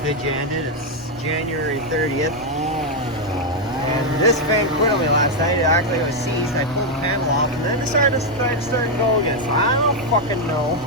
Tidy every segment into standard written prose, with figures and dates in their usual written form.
video ended. It's January 30th. And this fan quit on me last night. It acted like it was seized. I pulled the panel off and then it started to go again. So I don't fucking know.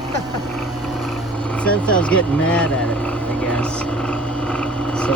Since I was getting mad at it, I guess. So,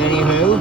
anywho,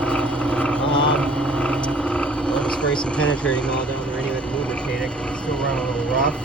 I'll spray some penetrating all down there anyway to lubricate it because it's still running a little rough.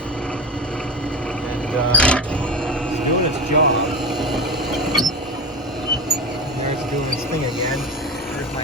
And it's doing its job. There it's doing its thing again. There's my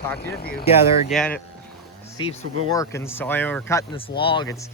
talk to you in a few. Yeah, there again, it seems to be working. So we're cutting this log. It's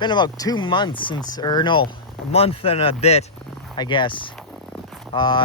been about 2 months since, or no, a month and a bit, I guess,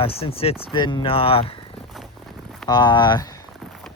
since it's been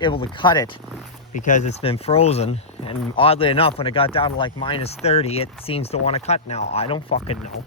able to cut it because it's been frozen. And oddly enough, when it got down to like minus 30, it seems to want to cut now. I don't fucking know.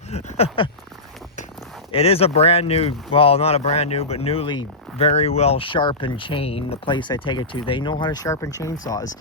It is a brand new, well, not a brand new, but newly very well sharpened chain. The place I take it to, they know how to sharpen chainsaws.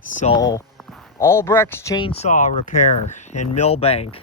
So, Albrecht's Chainsaw Repair in Millbank.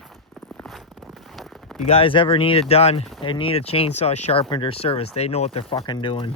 You guys ever need it done and need a chainsaw sharpened or serviced, they know what they're fucking doing.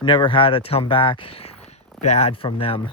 Never had it come back bad from them.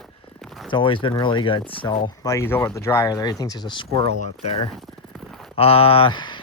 It's always been really good. So, buddy's over at the dryer there. He thinks there's a squirrel up there.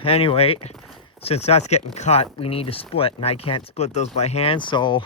Anyway, since that's getting cut, we need to split, and I can't split those by hand, so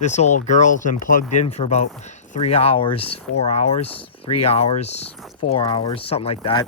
this old girl's been plugged in for about 3 hours, 4 hours, 3 hours, 4 hours, something like that.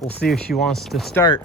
We'll see if she wants to start.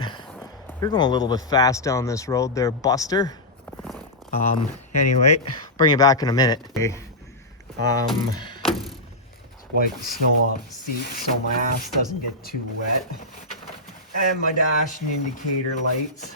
You're going a little bit fast down this road there, Buster. Anyway, bring you back in a minute. Okay. Wipe the snow off the seat so my ass doesn't get too wet. And my dash and indicator lights.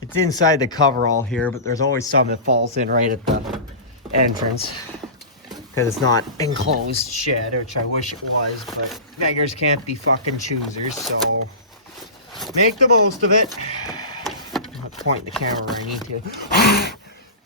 It's inside the coverall here, but there's always some that falls in right at the entrance because it's not enclosed shed, which I wish it was, but beggars can't be fucking choosers, so make the most of it. I'll point the camera where I need to.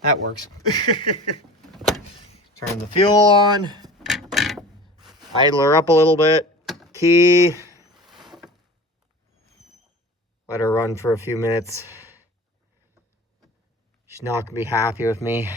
That works. Turn the fuel on, idle her up a little bit, key, let her run for a few minutes. She's not gonna be happy with me.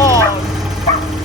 Oh,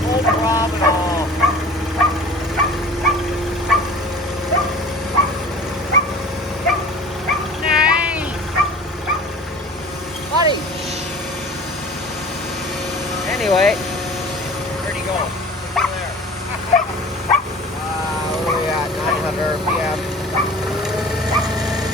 no problem at all. Nice, buddy. Anyway, where'd he go? Over there. Where are we at? 900 RPM.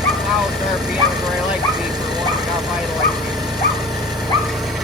1000 RPM is where I like to be for warming up idling.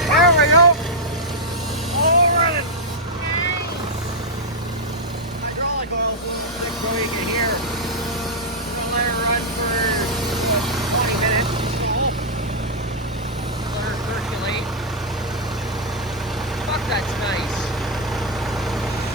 There we go. All running. Hydraulic oil flowing so you can hear. I'll let her run for 20 minutes. Let her circulate. That's nice.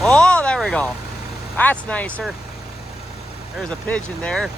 Oh, there we go. That's nicer. There's a pigeon there.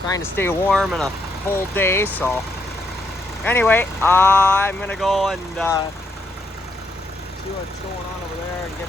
Trying to stay warm in a cold day, so. Anyway, I'm gonna go and see what's going on over there and get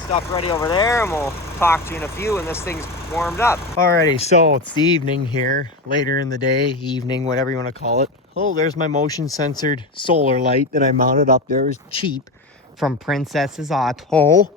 stuff ready over there, and we'll talk to you in a few when this thing's warmed up. Alrighty, so it's the evening here, later in the day, evening, whatever you want to call it. Oh, there's my motion censored solar light that I mounted up there. It was cheap from Princess's Auto.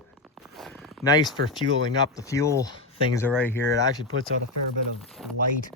Nice for fueling up. The fuel things are right here. It actually puts out a fair bit of light.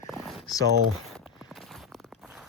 So,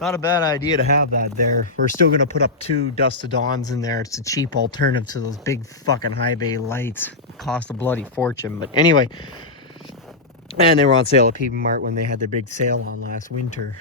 not a bad idea to have that there. We're still going to put up 2 Dust to Dawns in there. It's a cheap alternative to those big fucking high bay lights. It cost a bloody fortune. But anyway, and they were on sale at Peavey Mart when they had their big sale on last winter.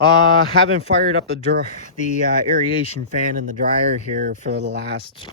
Haven't fired up the aeration fan in the dryer here for the last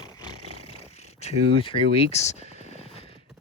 2-3 weeks.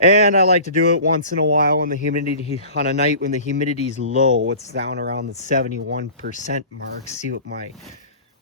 And I like to do it once in a while when the humidity, on a night when the humidity's low, it's down around the 71% mark. See what my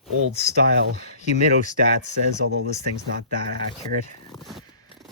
old style humidostat says, although this thing's not that accurate.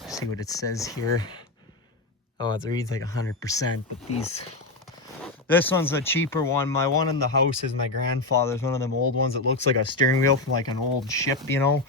See what it says here. Oh, it reads like 100%, but this one's a cheaper one. My one in the house is my grandfather's, one of them old ones that looks like a steering wheel from like an old ship, you know.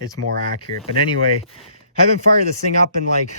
It's more accurate. But anyway, haven't fired this thing up in like,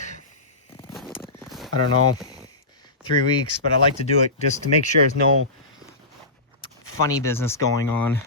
I don't know, 3 weeks, but I like to do it just to make sure there's no funny business going on.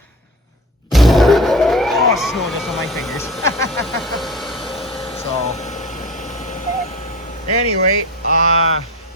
Oh, snow just on my fingers. So anyway,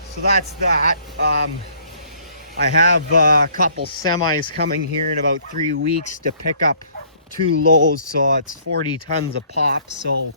so that's that. I have a couple semis coming here in about 3 weeks to pick up 2 loads, so it's 40 tons a pop, so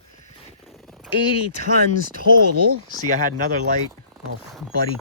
80 tons total. See, I had another light. Oh, buddy,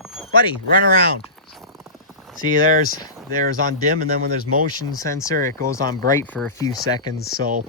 run around. See, there's on dim, and then when there's motion sensor, it goes on bright for a few seconds. So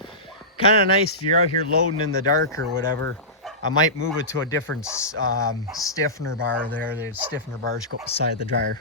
kind of nice if you're out here loading in the dark or whatever. I might move it to a different stiffener bar there. The stiffener bars go beside the dryer.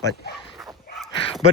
But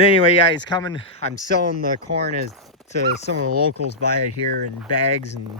anyway, yeah, he's coming. I'm selling the corn to some of the locals, buy it here in bags, and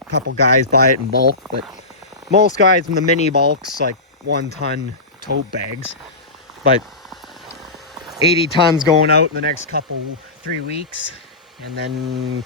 a couple guys buy it in bulk. But most guys in the mini bulks, like 1 ton tote bags. But 80 tons going out in the next 3 weeks, and then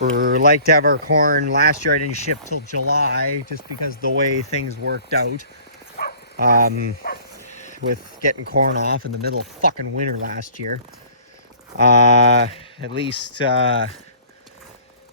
we're like to have our corn. Last year I didn't ship till July just because the way things worked out with getting corn off in the middle of fucking winter last year. At least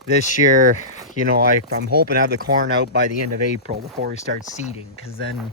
this year, you know, I'm hoping to have the corn out by the end of April before we start seeding, because then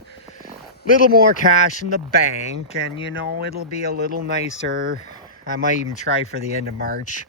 little more cash in the bank, and you know, it'll be a little nicer. I might even try for the end of March.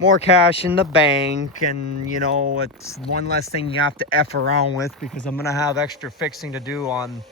More cash in the bank, and you know, it's one less thing you have to F around with, because I'm gonna have extra fixing to do on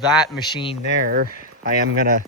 that machine there. I am gonna,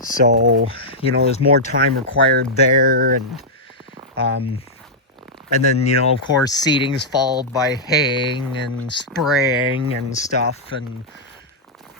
so you know, there's more time required there, and then, you know, of course, seeding's followed by haying and spraying and stuff, and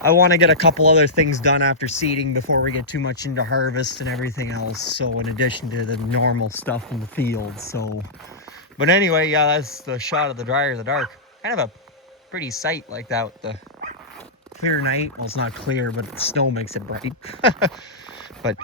I want to get a couple other things done after seeding before we get too much into harvest and everything else. So in addition to the normal stuff in the field. So, but anyway, yeah, that's the shot of the dryer in the dark. Kind of a pretty sight like that with the clear night. Well, it's not clear, but the snow makes it bright. But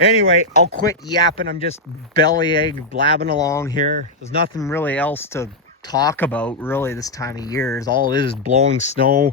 anyway, I'll quit yapping. I'm just belly-egg blabbing along here. There's nothing really else to talk about really this time of year. All it is blowing snow,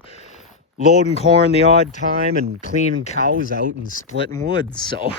loading corn the odd time, and cleaning cows out and splitting wood. So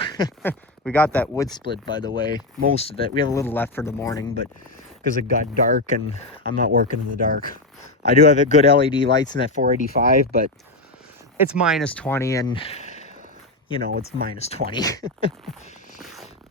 we got that wood split, by the way, most of it. We have a little left for the morning, but because it got dark and I'm not working in the dark. I do have a good LED lights in that 485, but it's minus 20, and you know, it's minus 20.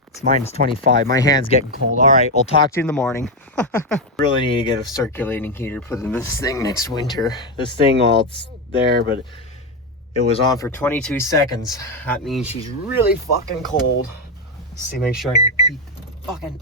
It's minus 25. My hand's getting cold. All right, we'll talk to you in the morning. Really need to get a circulating heater put in this thing next winter. This thing, well, it's there, but it was on for 22 seconds. That means she's really fucking cold. Let's see, make sure I can keep fucking...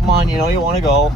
Come on, you know you want to go.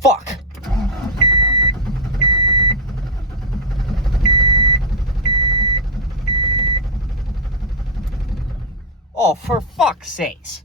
Fuck. Oh, for fuck's sakes.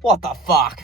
What the fuck?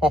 There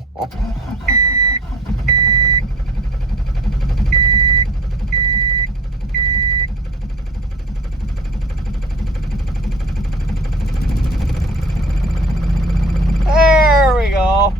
we go.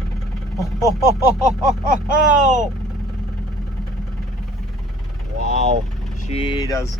Wow, she does.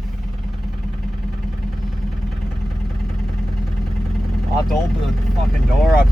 I'll have to open the fucking door up.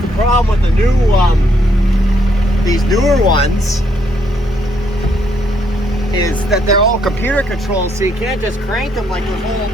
The problem with the new, these newer ones is that they're all computer controlled, so you can't just crank them like those old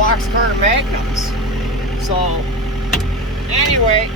boxcar Magnums. So, anyway,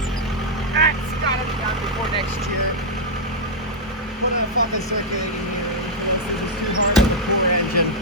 that's gotta be done before next year. Put a fucking circuit in here. It's too hard with the poor engine.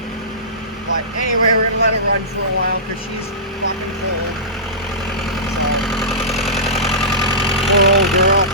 But anyway, we're gonna let it run for a while because she's fucking cold. So, poor old girl.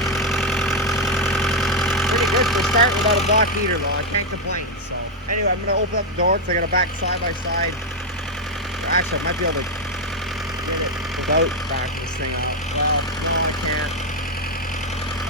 Pretty good for starting without a block heater though. I can't complain. So, anyway, I'm gonna open up the door because I gotta back side by side. Actually, I might be able to get it without backing this thing out. Well, no, I can't.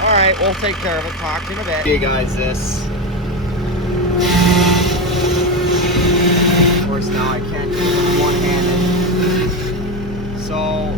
Alright, we'll take care of it. Talk to you in a bit. Hey guys, this. Of course, now I can't do it one-handed. So,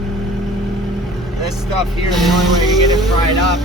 this stuff here, the only way to get it fried up,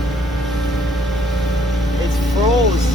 it's froze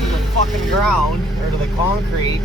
to the fucking ground, or to the concrete.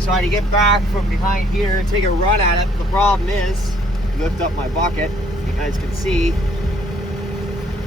So I had to get back from behind here and take a run at it. The problem is, lift up my bucket, you guys can see,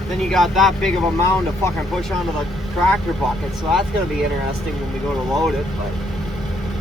then you got that big of a mound to fucking push onto the tractor bucket. So that's gonna be interesting when we go to load it. But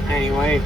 anyway,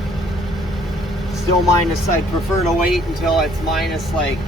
still minus, I'd prefer to wait until it's minus like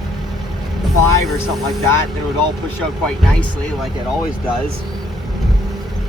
5 or something like that. Then it would all push out quite nicely like it always does.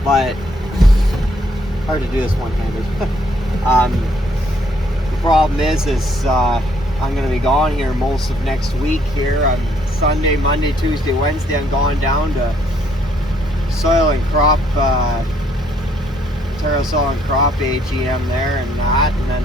But hard to do this one-handed. The problem is I'm going to be gone here most of next week here on Sunday, Monday, Tuesday, Wednesday. I'm going down to soil and crop, Ontario Soil and Crop AGM there and that, and then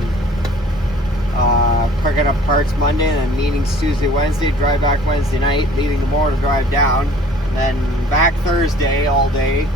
picking up parts Monday, and then meetings Tuesday, Wednesday, drive back Wednesday night, leaving tomorrow to drive down, and then back Thursday all day,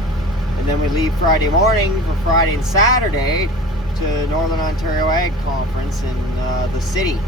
and then we leave Friday morning for Friday and Saturday to Northern Ontario Ag Conference in the city.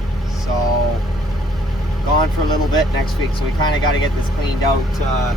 So gone for a little bit next week, so we kind of got to get this cleaned out now.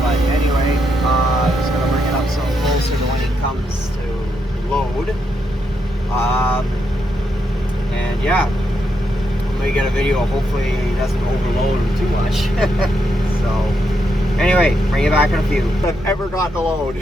But anyway, just gonna bring it up so closer to when he comes to load. And yeah, I'm gonna get a video. Hopefully he doesn't overload him too much. So anyway, bring it back in a few. I've ever got the load.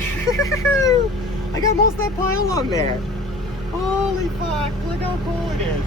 I got most of that pile on there. Holy fuck, look how cool it is.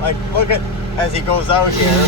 Like, look at, as he goes out here.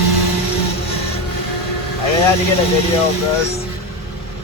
I had to get a video of this.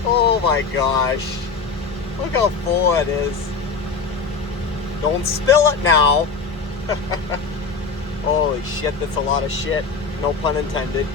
Oh my gosh. Look how full it is. Don't spill it now. Holy shit, that's a lot of shit. No pun intended.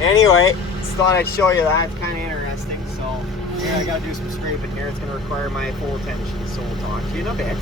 Anyway, just thought I'd show you that. It's kind of interesting. So, yeah, I gotta do some scraping here. It's gonna require my full attention. So we'll talk to you in a bit.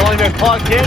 It's only been plugged in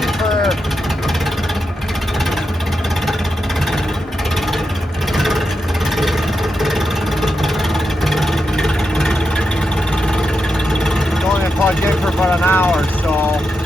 for about an hour, so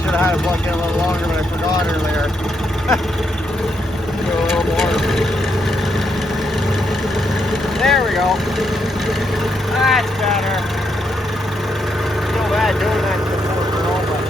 should have had it plugged in a little longer, but I forgot earlier. Do a little more. There we go. That's better. Feel bad doing that to the poor girl, but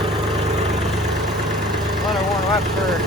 let her warm up for a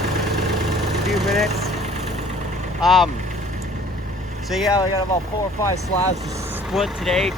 few minutes. So yeah, we got about 4 or 5 slabs to split today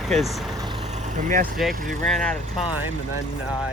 from yesterday because we ran out of time, and then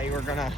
you were gonna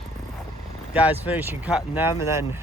guys finishing cutting them and then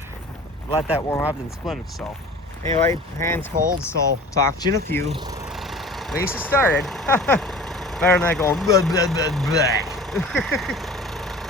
let that warm up and split them. So anyway, hands cold, so talk to you in a few. At least it started. Better than that going blah, blah, blah, blah.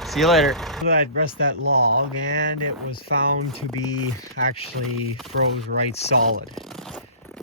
See you later. I dressed that log and it was found to be actually froze right solid.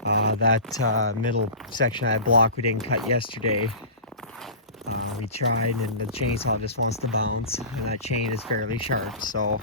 That middle section of that block we didn't cut yesterday. We tried and the chainsaw just wants to bounce, and that chain is fairly sharp, so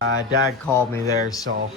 Dad called me there, so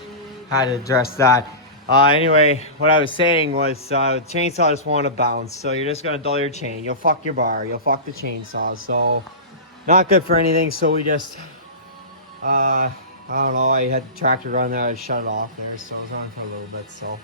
had to address that. Anyway, what I was saying was the chainsaw just wanted to bounce, so you're just gonna dull your chain. You'll fuck your bar, you'll fuck the chainsaw, so not good for anything. So we just I don't know, I had the tractor run there, I shut it off there, so it was on for a little bit. So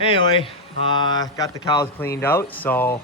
anyway, got the cows cleaned out, so,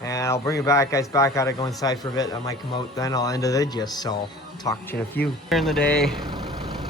and I'll bring you back, guys, back. Gotta go inside for a bit. I might come out, then I'll end the gist, so talk to you in a few. During the day,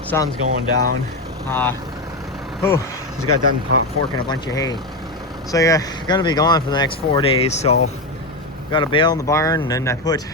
sun's going down. Just got done forking a bunch of hay. So yeah, gonna be gone for the next 4 days, so got a bale in the barn, and I put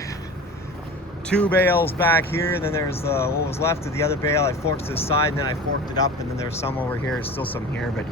2 bales back here. Then there's what was left of the other bale. I forked to the side, and then I forked it up, and then there's some over here. There's still some here, but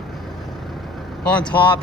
on top.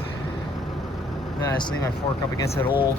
Then I just leave my fork up against that old,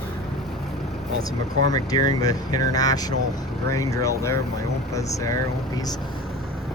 that's a McCormick Deering, the International grain drill there. My Oompas there, Oopies.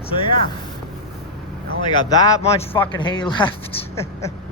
So yeah, I only got that much fucking hay left.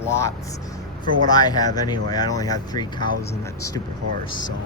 Lots for what I have anyway. I only have 3 cows and that stupid horse, so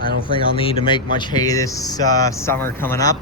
I don't think I'll need to make much hay this summer coming up,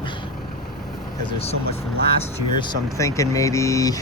because there's so much from last year. So I'm thinking maybe,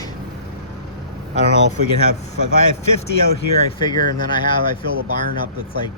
I don't know if we could have, if I have 50 out here, I figure, and then I fill the barn up that's like,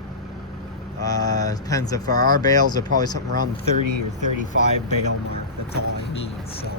depends if our bales are probably something around the 30 or 35 bale mark. That's all I need. So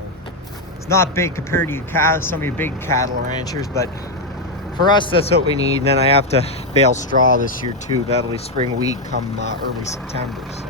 it's not big compared to some of you big cattle ranchers, but for us, that's what we need. And then I have to bale straw this year too. That'll be spring wheat come early September. So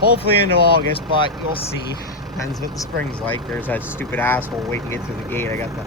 hopefully into August, but you'll see. Depends what the spring's like. There's that stupid asshole waiting to get through the gate. I got the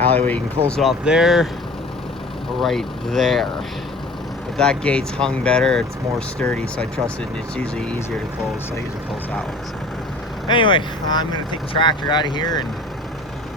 alleyway, you can close it off there, right there. If that gate's hung better, it's more sturdy, so I trust it, and it's usually easier to close, so I usually close that one. So anyway, I'm gonna take the tractor out of here, and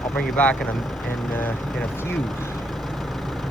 I'll bring you back in a few.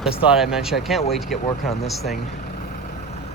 Just thought I'd mention, I can't wait to get working on this thing.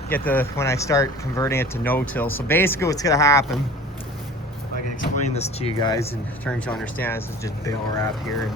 When I start converting it to no-till. So basically what's gonna happen, if I can explain this to you guys in terms you understand, this is just bale wrap here,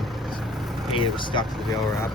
and it was stuck to the bale wrap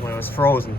when it was frozen.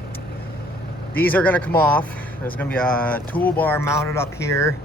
These are gonna come off. There's gonna be a toolbar mounted up here,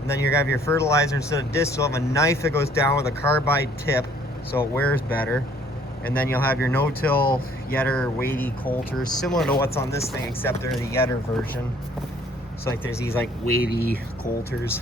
and then you're gonna have your fertilizer. Instead of disc, you'll have a knife that goes down with a carbide tip, so it wears better. And then you'll have your no-till Yetter weighty coulters, similar to what's on this thing, except they're the Yetter version. So like there's these like weighty coulters.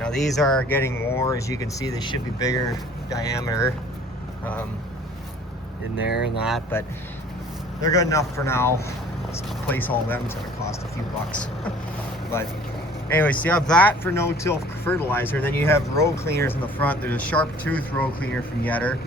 Now these are getting more, as you can see. They should be bigger diameter in there and that, but they're good enough for now. Let's place all of them. It's gonna cost a few bucks. But anyways, you have that for no-till fertilizer. Then you have row cleaners in the front. There's a sharp tooth row cleaner from Yetter.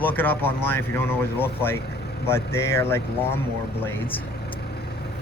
Look it up online if you don't know what they look like, but they are like lawnmower blades.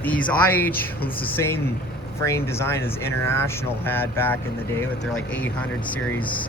These IH was the same frame design as International had back in the day, with their like 800 series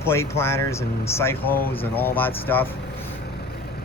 plate planters and cyclos and all that stuff.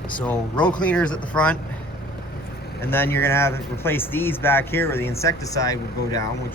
So row cleaners at the front, and then you're gonna have it replace these back here where the insecticide would go down, which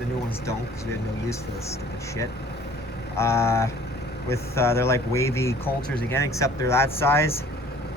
the new ones don't, because we have no use for this stupid shit. They're like wavy coulters again, except they're that size,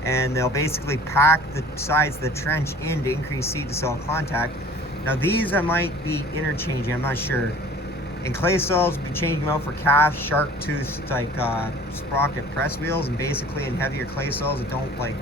and they'll basically pack the sides of the trench in to increase seed to soil contact. Now these I might be interchanging, I'm not sure. In clay soils, be changing them out for cast, shark tooth, like sprocket press wheels, and basically in heavier clay soils that don't like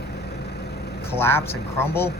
collapse and crumble,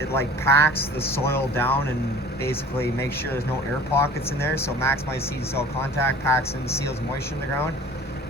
it like packs the soil down and basically makes sure there's no air pockets in there, so maximize seed to soil contact, packs and seals moisture in the ground.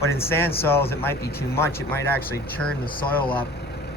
But in sand soils, it might be too much. It might actually turn the soil up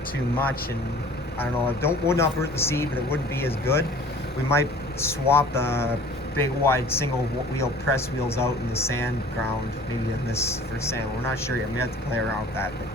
too much, and I don't know, it wouldn't uproot the seed, but it wouldn't be as good. We might swap the big wide single wheel press wheels out in the sand ground, maybe in this for sand. We're not sure yet. We have to play around with that, but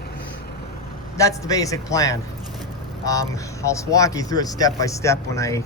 that's the basic plan. I'll walk you through it step by step when I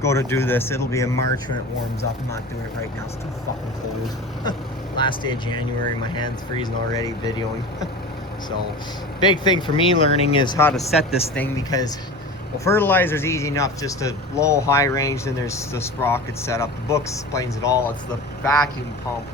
go to do this. It'll be in March when it warms up. I'm not doing it right now, it's too fucking cold. Last day of January, my hand's freezing already videoing. So big thing for me learning is how to set this thing, because Well, fertilizer is easy enough, just a low, high range, then there's the sprocket setup. The book explains it all. It's the vacuum pump.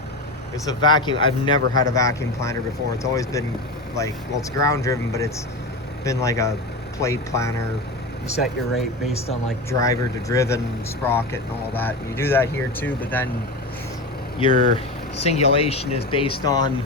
It's a vacuum. I've never had a vacuum planter before. It's always been like, well, it's ground driven, but it's been like a plate planter. You set your rate based on like driver to driven, sprocket and all that. And you do that here too, but then your singulation is based on,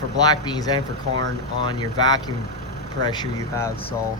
for black beans and for corn, on your vacuum pressure you have. So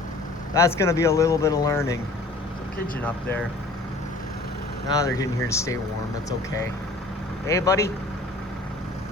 that's gonna be a little bit of learning. There's a pigeon up there. Now they're getting here to stay warm, that's okay. Hey buddy.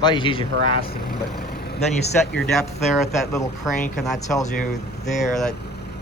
Buddy's usually harassing them, but then you set your depth there at that little crank, and that tells you there that,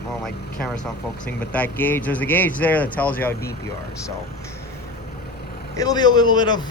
well, my camera's not focusing, but that gauge, there's a gauge there that tells you how deep you are. So it'll be a little bit of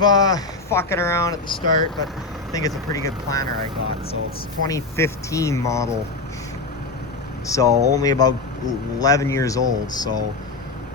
fucking around at the start, but I think it's a pretty good planter I got. So it's 2015 model, so only about 11 years old. So,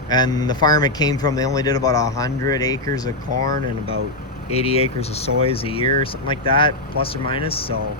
and the farm it came from, they only did about 100 acres of corn and about 80 acres of soys a year, something like that, plus or minus. So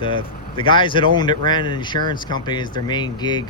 the guys that owned it ran an insurance company as their main gig.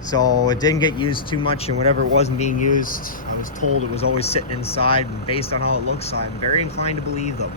So it didn't get used too much, and whatever it wasn't being used, I was told it was always sitting inside, and based on how it looks, I'm very inclined to believe them.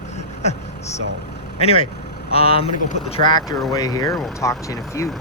So anyway, I'm gonna go put the tractor away here. We'll talk to you in a few.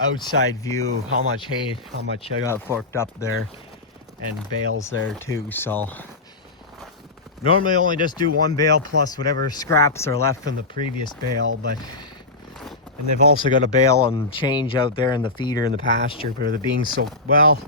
Outside view, how much hay, how much I got forked up there, and bales there too. So normally I only just do one bale plus whatever scraps are left from the previous bale, but and they've also got a bale and change out there in the feeder in the pasture. But they're being so well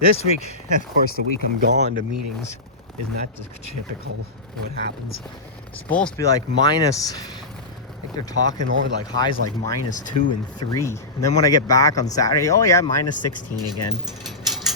this week, of course, the week I'm gone to meetings, isn't that just typical what happens? It's supposed to be like minus, I think they're talking only like highs like -2 and 3, and then when I get back on Saturday, oh yeah, -16 again.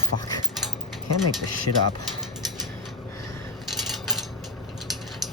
Fuck, can't make this shit up.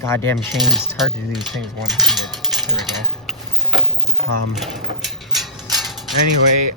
Goddamn shame, it's hard to do these things one-handed. There we go. Anyway,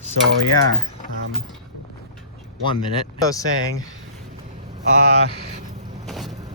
so yeah, 1 minute. I was saying,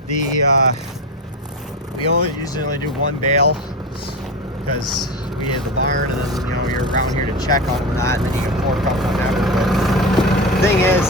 we usually do one bale because we had the barn, and then, you know, you're around here to check on them and that, and then you can fork up whatever. But the thing is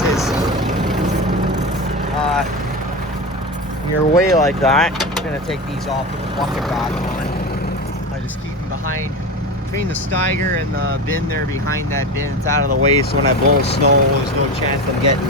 you're way like that. I'm gonna take these off with the bucket back on. I just keep them behind, between the Steiger and the bin there behind that bin. It's out of the way, so when I blow snow, there's no chance of getting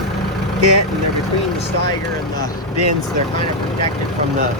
hit. And they're between the Steiger and the bins. They're kind of protected from the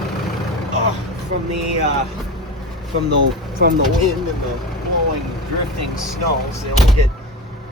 wind and the blowing, drifting snow, so they will get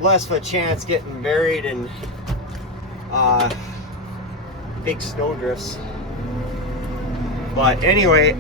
less of a chance getting buried in big snow drifts. But anyway,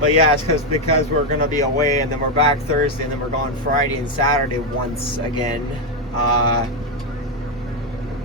but yeah, it's because we're gonna be away, and then we're back Thursday, and then we're gone Friday and Saturday once again.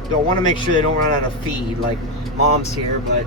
Don't want to make sure they don't run out of feed. Like, Mom's here, but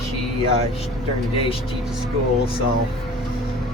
she during the day she teaches school, so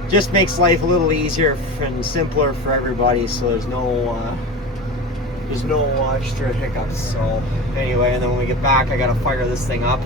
just makes life a little easier and simpler for everybody. So there's no extra hiccups. So anyway, and then when we get back, I gotta fire this thing up.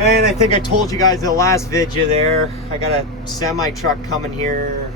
And I think I told you guys in the last video there, I got a semi truck coming here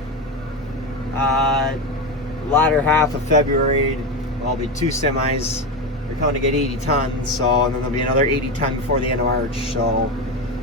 latter half of February. I'll be 2 semis. They're coming to get 80 tons, so, and then there'll be another 80 ton before the end of March. So,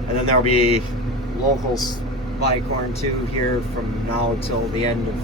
and then there'll be locals buy corn too here from now till the end of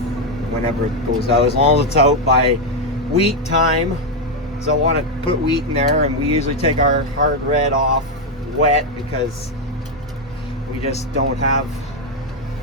whenever it goes out, as long as it's out by wheat time. So I want to put wheat in there, and we usually take our hard red off wet because we just don't have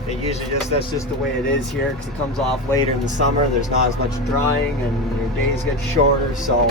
it. Usually that's just the way it is here, because it comes off later in the summer. There's not as much drying and your days get shorter, so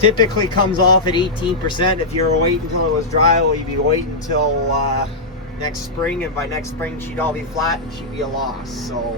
typically comes off at 18%. If you were waiting until it was dry, well, you'd be waiting until next spring, and by next spring she'd all be flat and she'd be a loss. So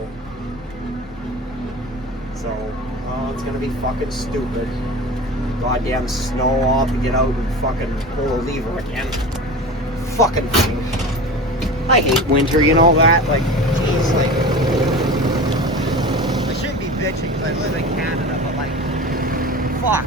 it's gonna be fucking stupid. Goddamn snow off and get out and fucking pull a lever again. Fucking thing. I hate winter, you know that? Like, geez, like, I shouldn't be bitching because I live in Canada, but like, fuck.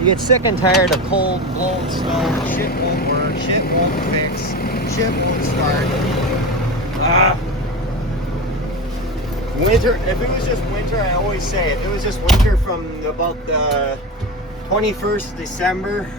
You get sick and tired of cold, blowing snow, shit won't work, shit won't fix, shit won't start. Winter, if it was just winter, I always say if it was just winter from about the 21st of December,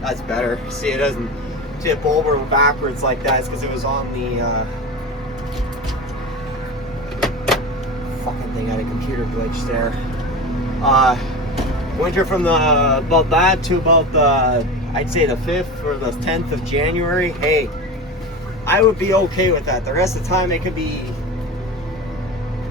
that's better. See, it doesn't tip over and backwards like that. It's because it was on the fucking thing. I had a computer glitch there. Winter from the about that to about the, I'd say the 5th or the 10th of January. Hey, I would be okay with that. The rest of the time it could be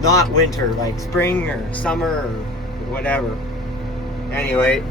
not winter, like spring or summer or whatever. Anyway,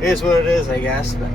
it is what it is, I guess. But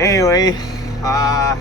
anyway, I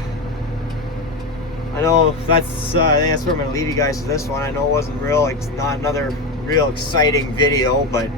know that's I think that's where I'm gonna leave you guys with this one. I know it wasn't real, it's not another real exciting video, but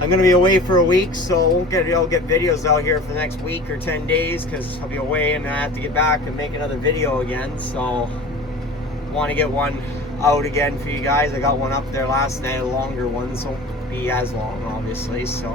I'm gonna be away for a week, so I'll get videos out here for the next week or 10 days because I'll be away and I have to get back and make another video again. So I want to get one out again for you guys. I got one up there last night, a longer one, so it won't be as long obviously. So,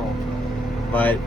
but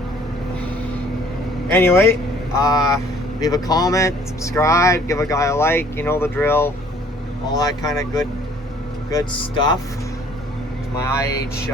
anyway, leave a comment, subscribe, give a guy a like, you know the drill, all that kind of good stuff. My IH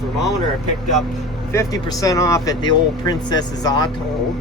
thermometer I picked up 50% off at the old Princess's Auto,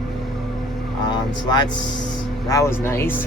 so that was nice.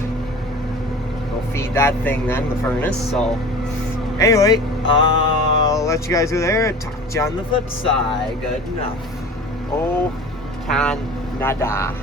I'll feed that thing then, the furnace. So anyway, I'll let you guys go there. Talk to you on the flip side. Good enough. Oh, Canada.